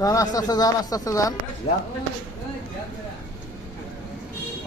যান আস্তে আস্তে যান, আস্তে আস্তে যান।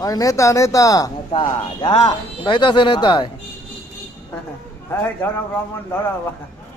ওই নেতা নেতা নেতা যা যাইতাছে নেতায়। এই ধরো ব্রাহ্মণ ধরো,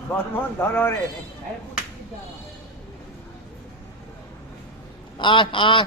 ব্রাহ্মণ ধরো রে। আয় আয়।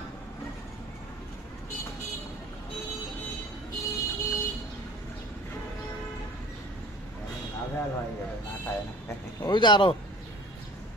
নাভেল হয়ে গেল, না খায় না। ওই যে আরো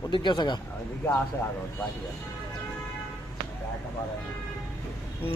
ওদিক গেছে গা। ওইদিকে আসে আরো বাকি আছে।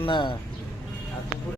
না আর কুকুর